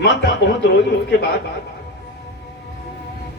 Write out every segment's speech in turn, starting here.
माता बहुत रोई। उसके बाद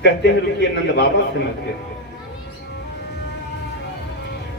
कहते हैं रुकिए, नंद बाबा से मिलते हैं।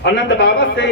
और नंद बाबा से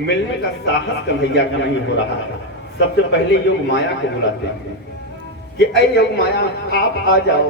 मिलने का साहस कन्हैया का नहीं हो रहा है। सबसे पहले योग माया को बुलाते हैं कि अरे योग माया, आप आ जाओ,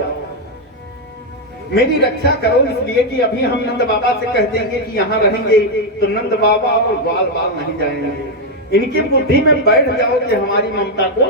मेरी रक्षा करो। इसलिए कि अभी हम नंद बाबा से कह देंगे कि यहाँ रहेंगे तो नंद बाबा और ग्वाल बाल नहीं जाएंगे। इनकी बुद्धि में बैठ जाओ कि हमारी ममता को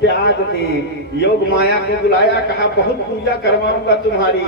त्याग दें। योग माया को बुलाया, कहा बहुत पूजा करवाऊंगा तुम्हारी।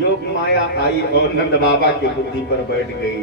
योग माया आई और नंद बाबा की बुद्धि पर बैठ गई।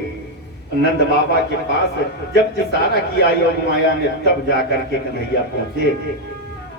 नंद बाबा के पास जब इशारा किया योग माया ने, तब जाकर के कन्हैया पहुंचे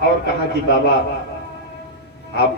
और कहा कि बाबा आप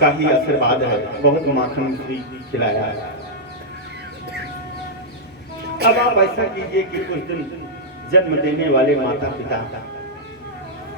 का ही आशीर्वाद है, बहुत माखन खिलाया है। अब आप ऐसा कीजिए कि कुछ दिन जन्म देने वाले माता पिता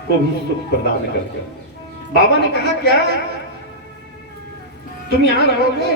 को भी सुख प्रदान करते। बाबा ने कहा क्या तुम यहाँ रहोगे?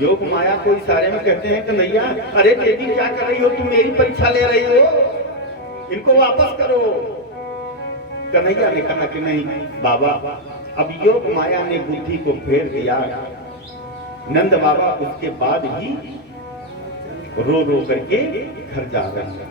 योग माया को इशारे में कहते हैं कन्हैया, अरे बेटी क्या कर रही हो तुम? मेरी परीक्षा ले रही हो, इनको वापस करो। कन्हैया ने कहा कि नहीं बाबा, अब योग माया ने बुद्धि को फेर दिया। नंद बाबा उसके बाद ही रो रो करके घर जा रहे हैं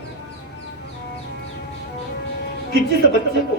कि जिस बच्चे को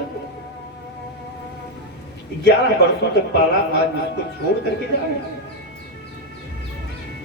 11 वर्षों तक पाला, आज उसको छोड़ करके जा रहे हैं।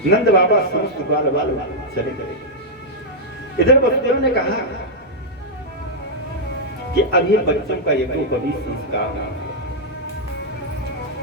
नंद बाबा समस्त ग्वाल बाल चले गए। इधर वसुदेव ने कहा कि अभी बच्चों का एक कभी संस्कार नहीं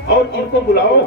और इनको बुलाओ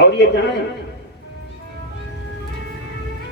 और ये जाने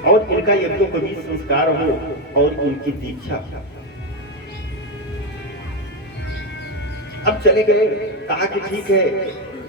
और इनका यज्ञ कभी संस्कार हो और उनकी दीक्षा। अब चले गए, कहा कि ठीक है।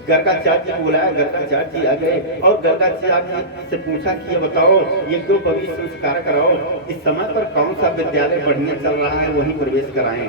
गर्गाचार्य जी बुलाया, गर्गाचार्य जी आ गए और गर्गाचार्य जी से पूछा कि ये बताओ यज्ञ कभी संस्कार कराओ, इस समय पर कौन सा विद्यालय बढ़िया चल रहा है वहीं प्रवेश कराएं।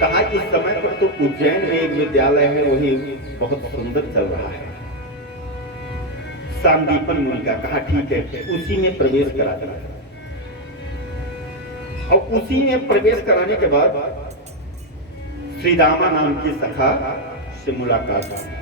कहा इस समय पर तो उज्जैन में एक विद्यालय है, वही बहुत सुंदर चल रहा है, सांदीपन मुनि का। कहा ठीक है, उसी में प्रवेश करा दिया। और उसी में प्रवेश कराने के बाद श्रीदामा नाम की सखा से मुलाकात हुई।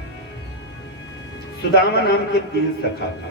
सुदामा नाम के 3 सखा थे,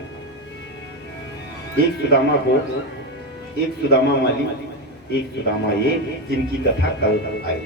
एक सुदामा को, एक सुदामा वाली, एक सुदामा ये, जिनकी कथा कल आई।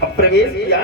अब प्रवेश किया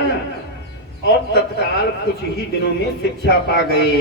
और तत्काल कुछ ही दिनों में शिक्षा पा गए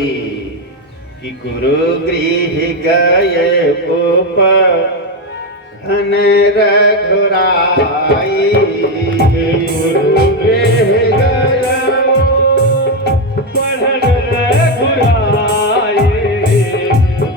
कि गुरु गृह गए धन रघुराई। गुरु गृह गए पढ़न रघुराई।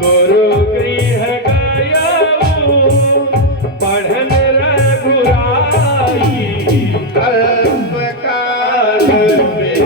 गुरु गृह गए पढ़न रघुराई। कल्प काल में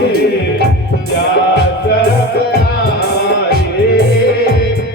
जातक आए,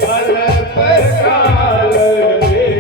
कल्प काल में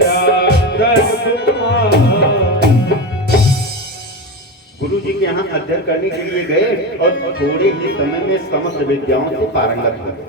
जातक आए। गुरु जी के यहाँ अध्ययन करने के लिए गए और थोड़े ही समय में समस्त विद्याओं से पारंगत हो गए।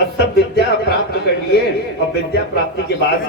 अब सब विद्या प्राप्त कर लिए और विद्या प्राप्ति के बाद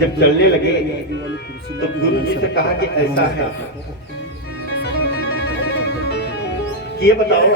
जब चलने लगे तो गुरु जी से कहा कि ऐसा है कि ये बताओ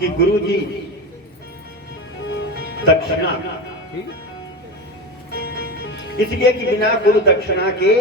कि गुरु जी दक्षिणा, इसलिए कि बिना गुरु दक्षिणा के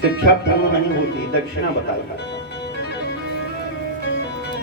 शिक्षा पूर्ण नहीं होती, दक्षिणा बताइए।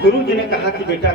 गुरु जी ने कहा कि बेटा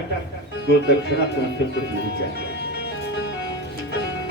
गुरु दक्षिणा तुमसे कुछ नहीं चाहिए,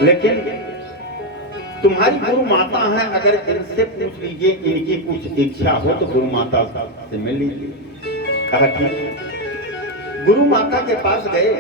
लेकिन तुम्हारी गुरु माता है, अगर इनसे पूछ लीजिए, इनकी कुछ इच्छा हो तो गुरु माता से मिल लीजिए। कहा ठीक। गुरु माता के पास गए,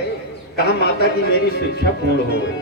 कहा माता की मेरी शिक्षा पूर्ण हो गई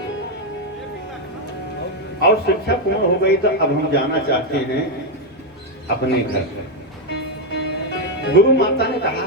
और शिक्षा पूर्ण हो गई तो अब हम जाना चाहते हैं अपने घर। गुरु माता ने कहा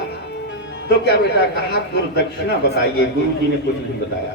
तो क्या बेटा? कहा गुरु दक्षिणा बताइए। गुरु जी ने कुछ नहीं बताया।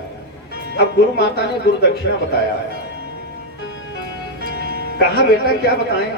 अब गुरु माता ने गुरु दक्षिणा बताया। कहा बेटा क्या बताएं?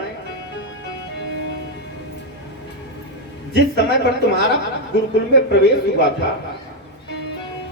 जिस समय पर तुम्हारा गुरुकुल में प्रवेश हुआ था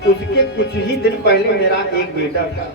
उसके कुछ ही दिन पहले मेरा एक बेटा था,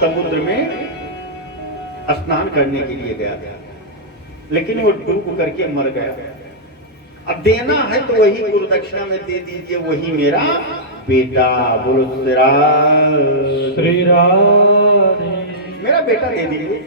समुद्र में स्नान करने के लिए गया था, लेकिन वो डूब करके मर गया। अब देना है तो वही गुरुदक्षिणा में दे दीजिए, वही मेरा बेटा। बोलो श्री राम, मेरा बेटा दे दीजिए।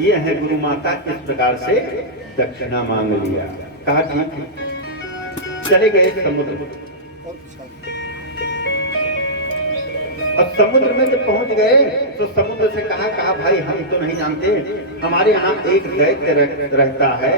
ये है गुरु माता इस प्रकार से दक्षिणा मांग लिया। कहा ठीक है, चले गए समुद्र। और समुद्र में जब पहुंच गए तो समुद्र से कहा भाई हम तो नहीं जानते, हमारे यहाँ एक दैत्य रहता है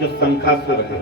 जो शंखासुर है।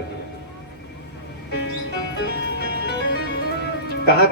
कहा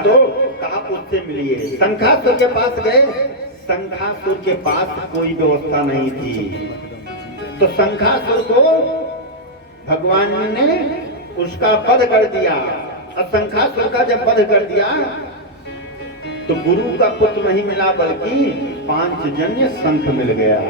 उससे मिलिए। शंखासुर के पास गए, शंखासुर के पास कोई व्यवस्था नहीं थी, तो शंखासुर को भगवान ने उसका वध कर दिया। और शंखासुर का जब वध कर दिया तो गुरु का पुत्र नहीं मिला, बल्कि पांचजन्य शंख मिल गया।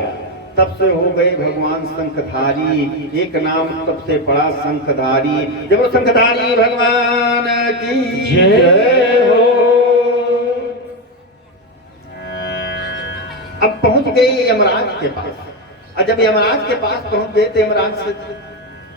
तब से हो गए भगवान शंखधारी, एक नाम तब से पड़ा शंखधारी। जब शंखधारी भगवान की जय हो। अब पहुंच गए यमराज के पास, और जब यमराज के पास पहुंच गए तो यमराज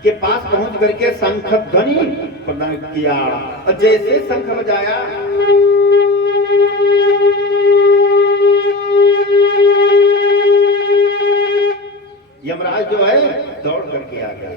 के पास पहुंच करके शंख ध्वनि प्रदान किया, और जैसे शंख बजाया यमराज जो है दौड़ करके आ गया।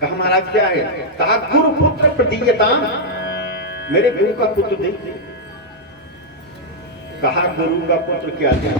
कहा महाराज क्या है? कहा गुरु पुत्र प्रतीयता, मेरे गुरु का पुत्र दे। कहा गुरु का पुत्र क्या दे?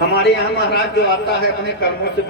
हमारे यहाँ महाराज जो आता है अपने कर्मों से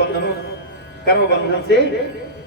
कर्म बंधन से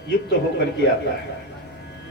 युक्त होकर के आता है,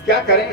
क्या करें?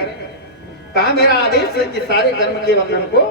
कहा मेरा आदेश है कि सारे कर्म के बंधन को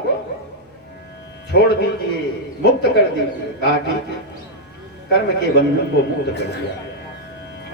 छोड़ दीजिए, मुक्त कर दीजिए। कहा ठीक है, कर्म के बंधन को मुक्त कर दिया।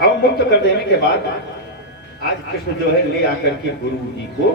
अब मुक्त कर देने के बाद आज कृष्ण जो है ले आकर के गुरु जी को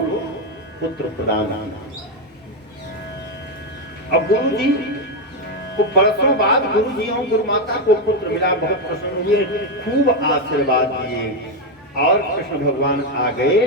पुत्र प्रदान किया। अब गुरु जी को बरसों बाद गुरु जी और गुरु माता को पुत्र मिला, बहुत प्रसन्न हुए, खूब आशीर्वाद दिए। और कृष्ण भगवान आ गए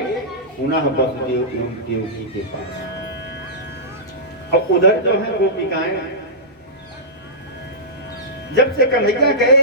पुनः वसुदेव देवकी के पास। अब उधर जो है गोपिकाएं, जब से कन्हैया गए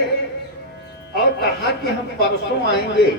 और कहा कि हम परसों आएंगे,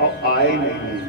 और आए नहीं।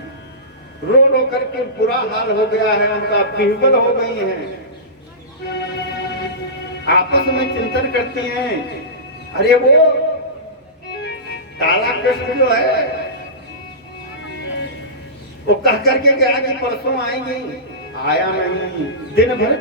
रो रो करके बुरा हाल हो गया है उनका, विह्वल हो गई हैं। आपस में चिंतन करती हैं, अरे वो काला कृष्ण जो है वो कह करके गया कि परसों आएंगे, आया नहीं। दिन भर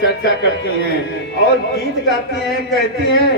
चर्चा करती हैं और गीत गाती हैं, कहती हैं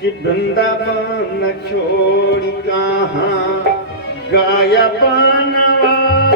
कि वृंदावन छोड़ कहाँ गाया बनवारी,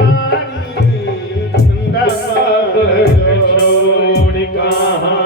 वृंदावन छोड़ कहाँ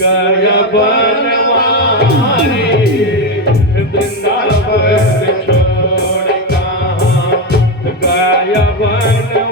गाया बनवारी, वृंदावन छोड़ कहाँ गाया बनवारी,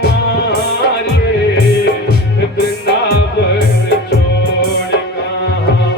वृंदावन छोड़ कहाँ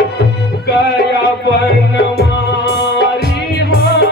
गाया बनवारी, हाँ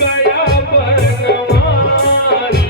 गाया बनवारी,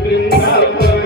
वृंदावन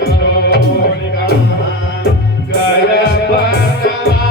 छोड़ कहाँ गाया बनवारी,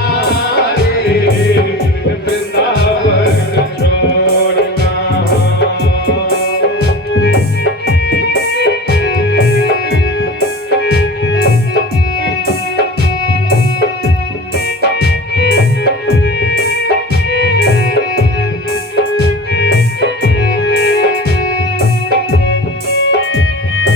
वृंदावन छोड़ कहाँ।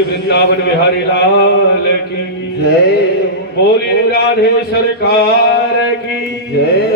वृंदावन बिहारी लाल की जय। बोलिए राधे सरकार की जय।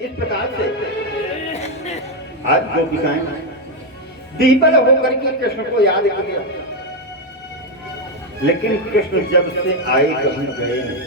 इस प्रकार से आज गोपिकाएं विह्वल होकर के कृष्ण को याद किया, लेकिन कृष्ण जब से आए कभी गए नहीं।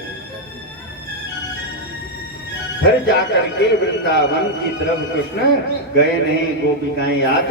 फिर जाकर के वृंदावन की तरफ कृष्ण गए नहीं, गोपिकाएं याद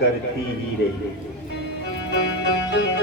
करती ही रही।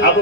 अब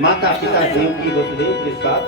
माता पिता देवकी वसुदेव के साथ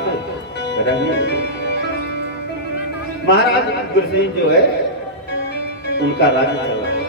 रहने लगे। महाराज उग्रसेन जो है उनका राज्य चल रहा है,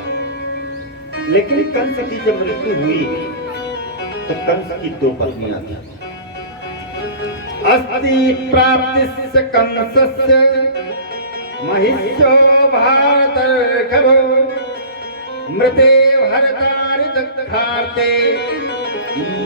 लेकिन कंस की जब मृत्यु हुई तो कंस की दो पत्नियां थी। अस्ति प्राप्तिस्य कंसस्य महिष्यो भारतर्षभो मृते भरतारि दक्षार्थे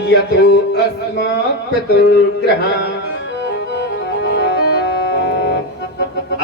यतो अस्मा पितुर्गृहा।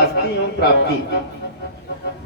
अस्ति एवं प्राप्ति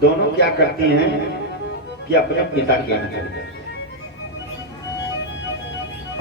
दोनों क्या करती हैं कि अपने पिता के यहाँ चली जाती।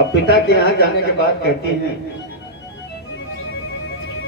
अब पिता के यहाँ जाने के बाद कहती हैं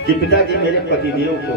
कि पिताजी मेरे पतिदेव को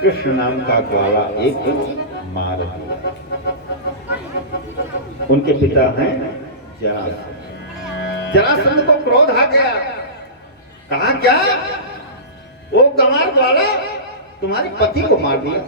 कृष्ण नाम का ग्वाला एक मार दिया। उनके पिता हैं जरासंध। जरासंध को क्रोध आ गया, कहा क्या वो गंवार ग्वाला तुम्हारे पति को मार दिया?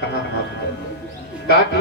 कहा हाँ पिताजी।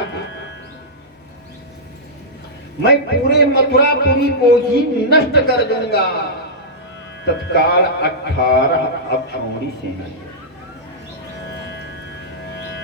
मैं पूरे मथुरापुरी को ही नष्ट कर दूंगा। तत्काल 18 अक्षौणी सेना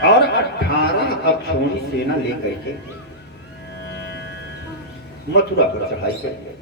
और 18 अक्षौणी सेना लेकर के मथुरा पर चढ़ाई कर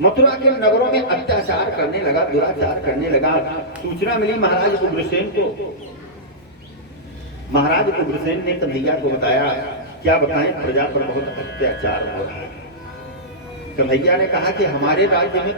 मथुरा के नगरों में अत्याचार करने लगा, दुराचार करने लगा। सूचना मिली महाराज उग्रसेन को। महाराज उग्रसेन ने कन्हैया को बताया, क्या बताएं, प्रजा पर बहुत अत्याचार हो रहा है। कन्हैया ने कहा कि हमारे राज्य में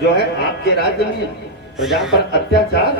जो है, आपके राज्य में प्रजा पर अत्याचार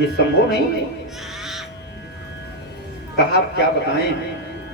ये संभव नहीं। कहा आप क्या बताएं,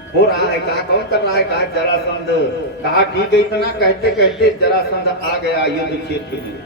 हो रहा है। कहा कौन कर रहा है? कहा जरासंध। कहा ठीक है। इतना कहते कहते जरासंध आ गया युद्ध क्षेत्र में,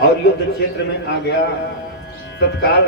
और युद्ध क्षेत्र में आ गया। तत्काल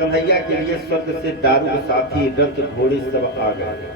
कन्हैया के लिए स्वर्ग से दारू साथी रथ घोड़े सब आ गए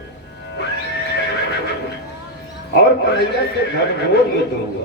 और कन्हैया से घनघोर युद्ध हुआ।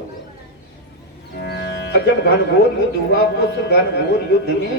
और जब घनघोर युद्ध हुआ उस घनघोर युद्ध में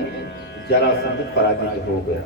जरासंध पराजित हो गया।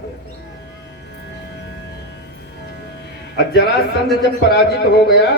और जरासंध जब पराजित हो गया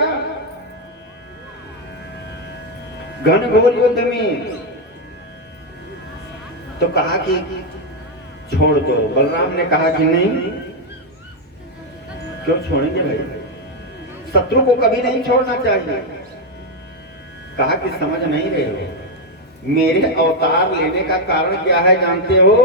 घनघोर युद्ध में, तो कहा कि छोड़ दो। बलराम ने कहा कि नहीं, क्यों छोड़ेंगे भाई, शत्रु को कभी नहीं छोड़ना चाहिए। कहा कि समझ नहीं रहे हो, मेरे अवतार लेने का कारण क्या है जानते हो?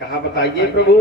कहा बताइए प्रभु।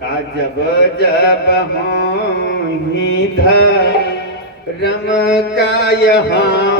कहा जब जब होई धर्म का यहाँ,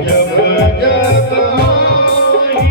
जब जब होई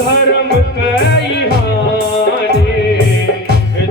धर्म कई हानि,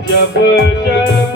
जब जब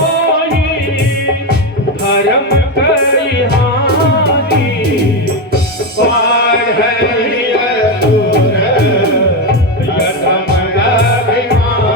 होई धर्म कई हानि, बढ़ई असुर यधम अभिमानी,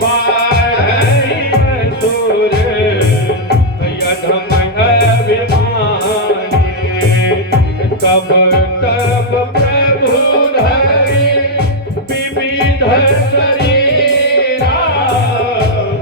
बढ़ई असुर यधम अभिमानी, तब तब प्रभु धरि विविध शरीरा,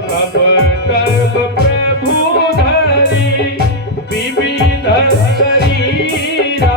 तब तब प्रभु धरि विविध शरीरा,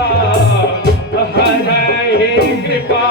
हरहि कृपा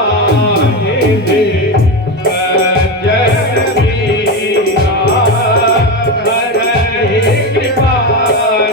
निधि सज्जन वीरा, हरहि कृपा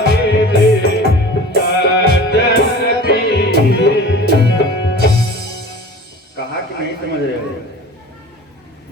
निधि सज्जन वीरा। कहा कि नहीं समझ रहे हो,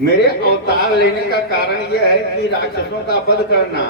मेरे अवतार लेने का कारण यह है कि राक्षसों का वध करना।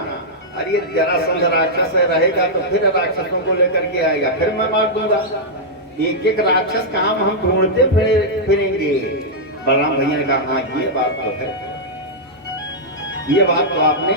अरे ये जरासंध राक्षस रहेगा तो फिर राक्षसों को लेकर के आएगा, फिर मैं मार दूंगा। एक एक राक्षस का हम ढूंढते फिरेंगे। बलराम भैया ने कहा हाँ ये बात तो है, ये बात तो आपने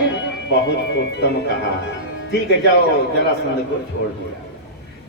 बहुत उत्तम कहा। ठीक है जाओ, जरासंध को छोड़ दिया,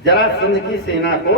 जरासंध की सेना को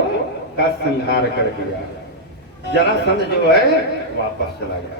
का संहार कर दिया। जरासंध जो है वापस चला गया।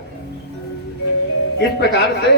इस प्रकार से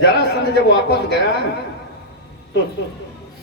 जरासंध जब वापस गया तो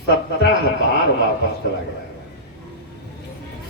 17 बार वापस चला गया।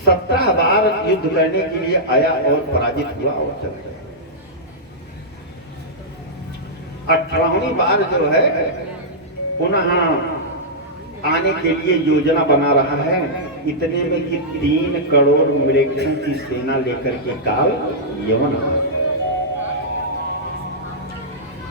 17 बार युद्ध करने के लिए आया और पराजित हुआ और चला गया। 18वीं बार जो है पुनः आने के लिए योजना बना रहा है। इतने में कि 3 करोड़ मृगजन की सेना लेकर के काल यवन आ गया।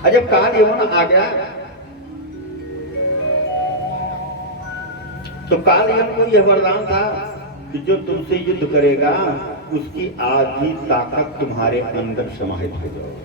जब काल यवन आ गया तो काल यवन को यह वरदान था कि जो तुमसे युद्ध करेगा उसकी आधी ताकत तुम्हारे अंदर समाहित हो जाएगी।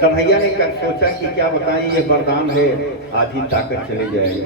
कन्हैया ने सोचा कि क्या बताएं, ये वरदान है, आधी ताकत चले जाएगी।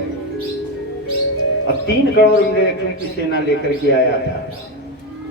अब 3 करोड़ मृगजन की सेना लेकर के आया था।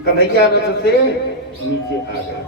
कन्हैया रथ से नीचे आ गया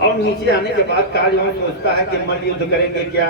और नीचे आने के बाद काल यवन सोचता है कि मल्ल युद्ध करेंगे क्या,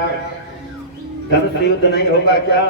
धनुष से युद्ध नहीं होगा क्या,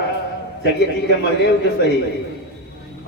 चलिए ठीक है मल्ल युद्ध सही।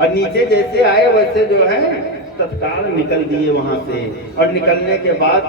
और नीचे जैसे आए वैसे जो है तत्काल निकल दिए वहां से। और निकलने के बाद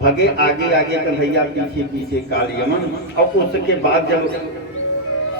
भगे आगे आगे कन्हैया, पीछे पीछे काल यमन। और उसके बाद जब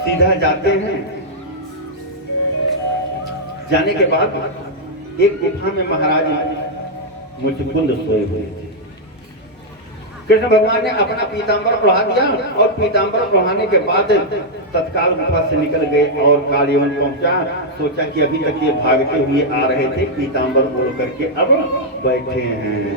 सीधा जाते हैं, जाने के बाद एक गुफा में महाराज मुचकुंद सोए हुए थे। कृष्ण भगवान ने अपना पीतांबर बढ़ा दिया और पीतांबर बढ़ाने के बाद तत्काल गुफा से निकल गए और काल यवन पहुंचा। सोचा कि अभी तक ये भागते हुए आ रहे थे, पीतांबर ओढ़ करके अब बैठे हैं,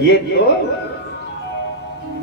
ये तो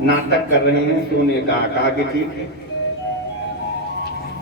नाटक कर रहे हैं सोने का। कहा कि ठीक है।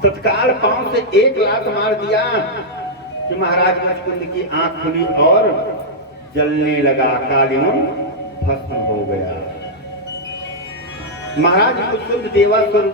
तत्काल पांव से 1 लात मार दिया कि महाराज मुचकुंद की आंख खुली और जलने लगा। काल यवन भस्म हो गया। महाराज मुचकुंद देवासुर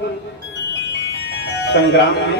संग्राम में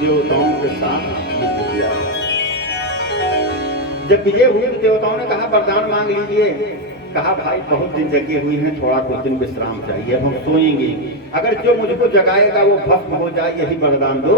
देवताओं के साथ युद्ध किया। जब विजय हुई तो देवताओं ने कहा वरदान मांग लीजिए। कहा भाई बहुत दिन जगे हुए हैं, थोड़ा कुछ दिन विश्राम चाहिए, अब हम सोएंगे। अगर जो मुझको जगाएगा वो भस्म हो जाए, यही वरदान दो।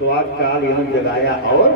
तो आज काल यौन जगाया और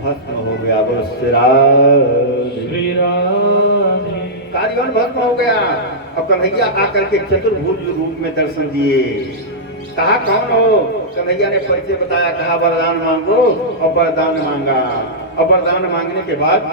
भस्म हो गया। वो श्री राधे श्री राधे काल यौन भस्म हो गया और कन्हैया आकर के चतुर्भुज रूप में दर्शन दिए। कहा कौन हो? कन्हैया ने परिचय बताया, कहा वरदान मांगो और वरदान मांगा। और वरदान मांगने के बाद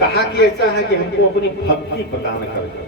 कहा कि ऐसा है कि हमको अपनी भक्ति प्रदान कर दो।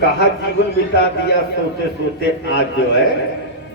कहा जीवन बिता दिया सोते सोते, आज जो है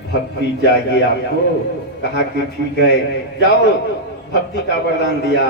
भक्ति चाहिए आपको। कहा कि ठीक है, जाओ भक्ति का वरदान दिया।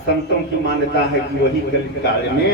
संतों की मान्यता है कि वही कलिकाल में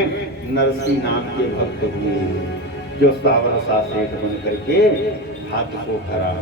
नरसिंह नाम के भक्त हुए जो सावर सा सेठ बन करके हाथ को खड़ा,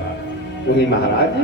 वही महाराज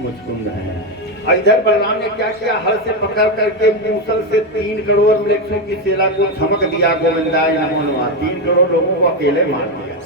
मुचकुंद हैं। और इधर बलराम ने क्या किया, हल से पकड़ करके मूसल से 3 करोड़ मृक्षों की सेना को धमक दिया, गोविंदाय नमो नमः। 3 करोड़ लोगों को अकेले मार दिया।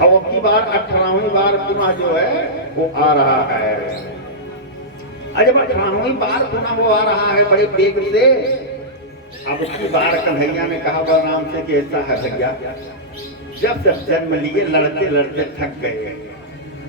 अब की बार 18वीं बार पुनः जो है वो आ रहा है। जब 18वीं बार पुनः वो आ रहा है बड़े वेग से। अब की बार कन्हैया ने कहा बलराम से कि ऐसा है भैया, जब से जन्म लिए लड़ते लड़ते थक गए,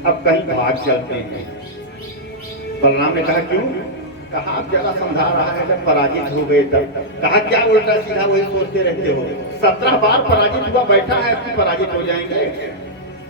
अब कहीं भाग चलते हैं। बलराम ने कहा क्यों? कहा आप जरा समझा रहा है जब पराजित हो गए तब। कहा क्या उल्टा सीधा वही सोचते रहते हो? 17 बार पराजित हुआ बैठा है, अब पराजित हो जाएंगे।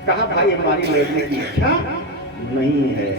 कहा भाई हमारी लड़ने की इच्छा नहीं है।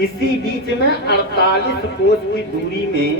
इसी बीच में 48 कोस की दूरी में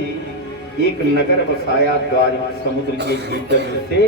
एक नगर बसाया द्वारिका, समुद्र के भीतर से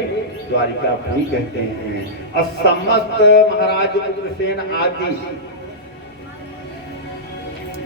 द्वारिकापुरी कहते हैं। और समस्त महाराज उग्रसेन आदि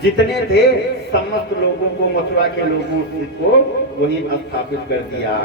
जितने थे समस्त लोगों को, मथुरा के लोगों को वही स्थापित कर दिया।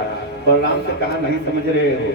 बलराम से कहा नहीं समझ रहे हो,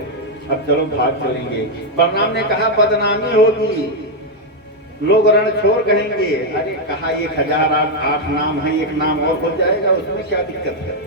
अब चलो भाग चलेंगे। बलराम ने कहा बदनामी होगी, लोग रणछोड़ कहेंगे। अरे कहा 1008 नाम है, एक नाम और हो जाएगा, उसमें क्या दिक्कत है।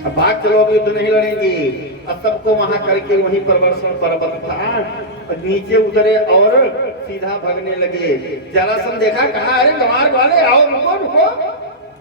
अब भाग चलो, अब युद्ध नहीं लड़ेंगे। अब सबको वहां करके वहीं प्रवर्षण पर्वत था, नीचे उतरे और सीधा भगने लगे। जरासंध देखा, कहा अरे गंवार वाले आओ, रुको रुको,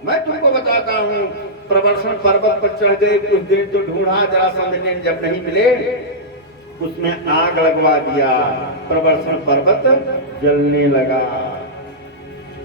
मैं तुमको बताता हूँ। प्रवर्षण पर्वत पर चढ़ गए, कुछ देर तो ढूंढा जरासंध ने, जब नहीं मिले उसमें आग लगवा दिया। प्रवर्षण पर्वत जलने लगा।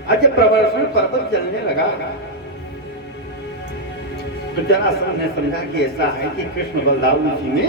अच्छा, प्रवर्षण पर्वत जलने लगा तो जरासंध ने समझा कि ऐसा है कि कृष्ण बलदाऊ जी में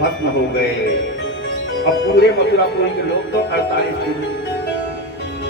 भस्म हो गए। अब पूरे मथुरापुरी के लोग तो 48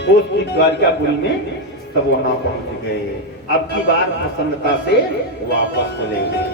कोस की द्वारिकापुरी में सब वहां पहुंच गए। अब की बार प्रसन्नता से वापस चले गए।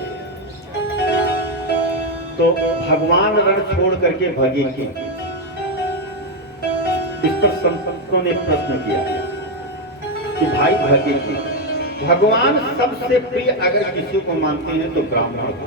तो भगवान रण छोड़ करके भगे क्यों? इस पर संतों ने प्रश्न किया कि भाई भगे क्यों? भगवान सबसे प्रिय अगर किसी को मानते हैं तो ब्राह्मण को।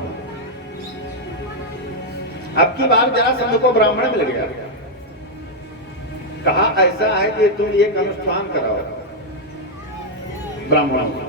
अब की बार जरासंध को ब्राह्मण मिल गया। कहा ऐसा है कि तुम एक अनुष्ठान कराओ ब्राह्मणों को,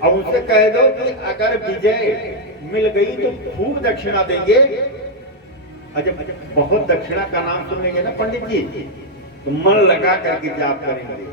अब उनसे कह दो कि अगर विजय मिल गई तो खूब दक्षिणा देंगे। अच्छा, बहुत दक्षिणा का नाम सुनेंगे ना पंडित जी, तो मन लगा करके जाप करेंगे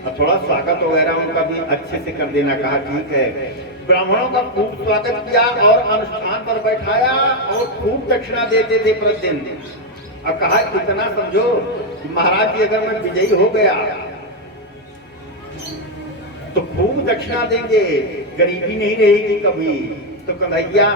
और थोड़ा स्वागत वगैरह उनका भी अच्छे से कर देना। कहा ठीक है। ब्राह्मणों का खूब स्वागत किया और अनुष्ठान पर बैठाया और खूब दक्षिणा देते थे प्रतिदिन। और कहा इतना समझो कि महाराज जी अगर मैं विजयी हो गया तो खूब दक्षिणा देंगे, गरीबी नहीं रहेगी कभी। तो कन्हैया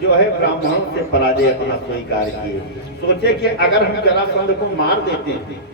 जो है ब्राह्मणों से पराजय अपना स्वीकार किए। सोचे कि अगर हम जरासंध को मार देते हैं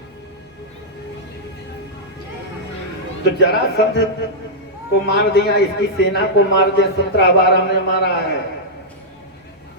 तो जरासंध को मार दिया, इसकी सेना को मार दे, 17 बार हमने मारा है,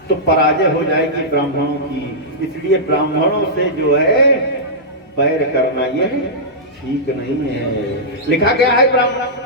तो पराजय हो जाएगी ब्राह्मणों की। इसलिए ब्राह्मणों से जो है बैर करना ये ठीक नहीं है। लिखा गया है ब्राह्मण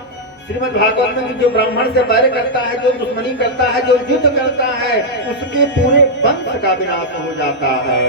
श्रीमद् भागवत में कि जो ब्राह्मण से बैर करता है, जो दुश्मनी करता है, जो युद्ध करता है, उसके पूरे वंश का विनाश हो जाता है।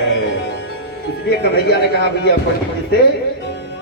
इसलिए कन्हैया ने कहा भैया पंडित जी से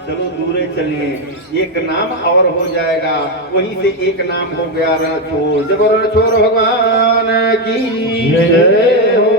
चलो दूरे चलिए, एक नाम और हो जाएगा। वहीं से एक नाम हो गया रणछोड़। जब रणछोड़ भगवान की जय हो।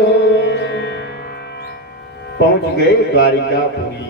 पहुंच गए द्वारिकापुरी।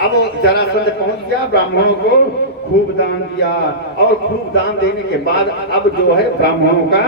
अब जरासंध पहुंच गया, ब्राह्मणों को खूब दान दिया और खूब दान देने के बाद अब जो है ब्राह्मणों का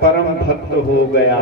परम भक्त हो गया।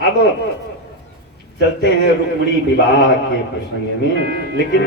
अब चलते हैं रुक्मिणी विवाह के प्रसंग में, लेकिन